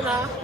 yan ha.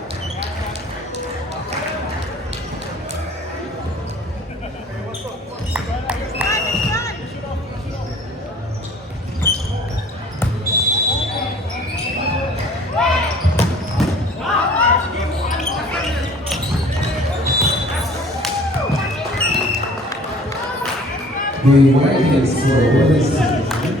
The rankings for the women's team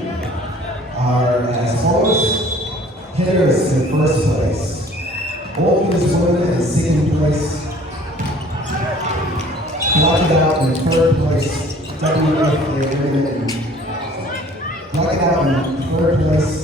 are as follows. Hitters in first place. Olympians women in second place. Blackout in third place. WFA women in Blackout in third place.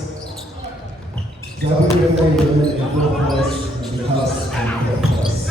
WFA women in fourth place. And the Cubs in fifth place.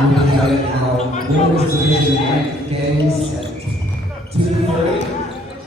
We will have our women's division ranked games at 2:30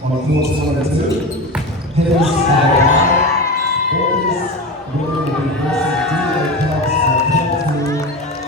on courts 1 and 2. Hitters at a bye. Olympians women will be versus DA Cubs at 10-2,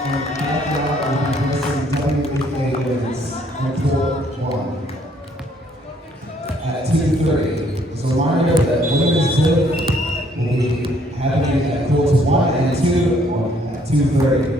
and Blackout will be versus WFA women's on court 1 at 2:30. As a reminder that women's div will be happening at courts 1 and 2 at 2:30.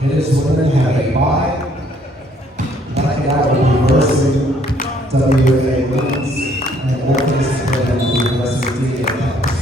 Hitters women have a bye. Blackout will be versing WFA women's, and Olympians will be versing DA Cubs.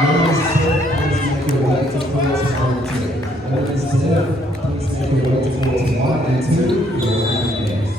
Women's tip, please make your way to courts 1 and 2. Women's tip, please make your way to courts 1 and 2 for your round games.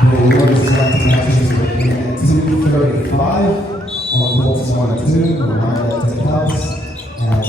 The Warriors select matches will begin at 2:35 on courts 1 and 2. Reminder to the Cubs and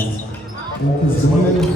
Olympians women will be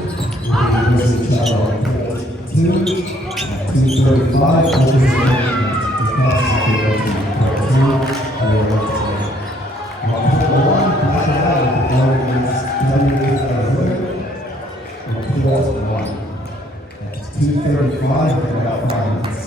versing each other on court 2 at 2:35. Olympians women and the Cubs will be versing court 2 and they will today. On court 1, Blackout will be going against WFA women on court 1 at 2:35 in about 5 minutes.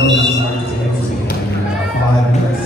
This is Marcus Hensley in about 5 minutes,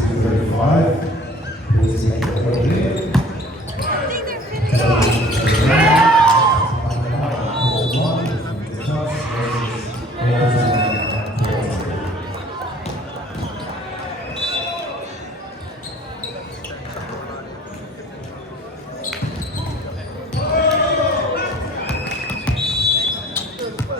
2:35. Please make your way in.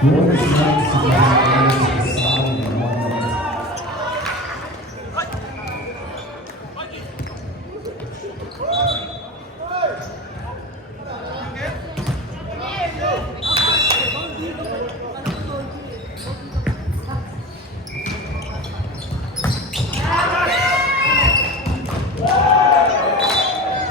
Warriors next to the side and 1 minute.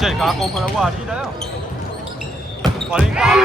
Chạy cá cốm phải quả đi đấy. Quả đi cá.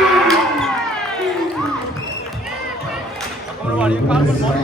Quả đi cá một món.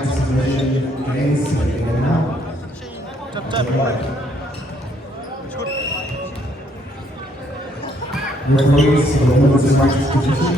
Chậm chậm. Referees for the women's rights position.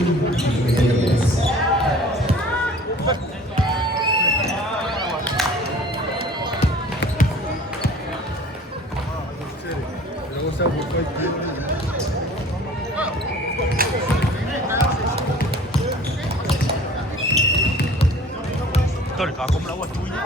Tôi cá cốm là quả túi nhá.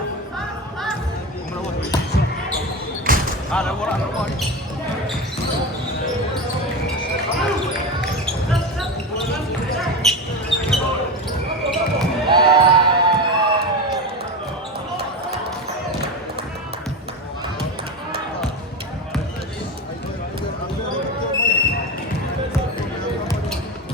Cốm là quả túi. À đâu có đâu có.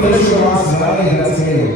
Finish your last rally, that's game.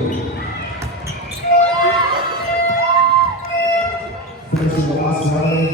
Finish your last rally,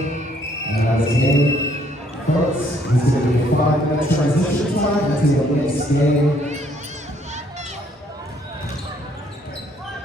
and that's game. Folks, this is going to be a 5-minute transition time into the next game.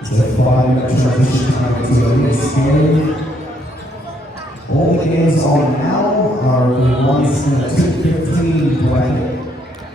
It's a 5-minute transition time into the next game. All the games on now are the ones in the 2:15 bracket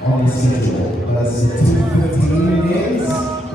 on the schedule. That's the 2:15 games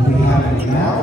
we have now.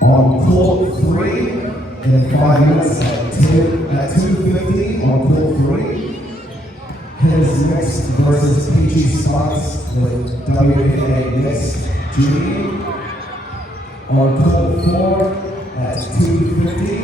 On court 3 in 5 minutes at 2:50 on court 3. His mixed versus PG spots with WFA mixed G. On court 4 at 2:50.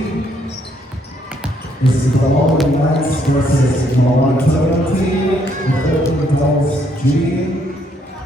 This is the Lowland Knights versus Moana Totem team with Open Adults G.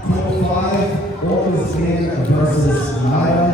Court 5, Orders In versus Naya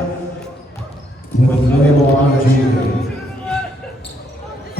with Moana G.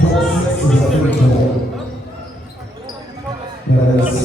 Court 6 is a free goal. That is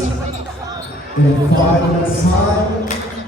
in 5 minutes time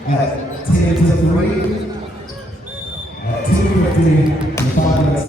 at 10 to 3 at 2:50 in 5 minutes.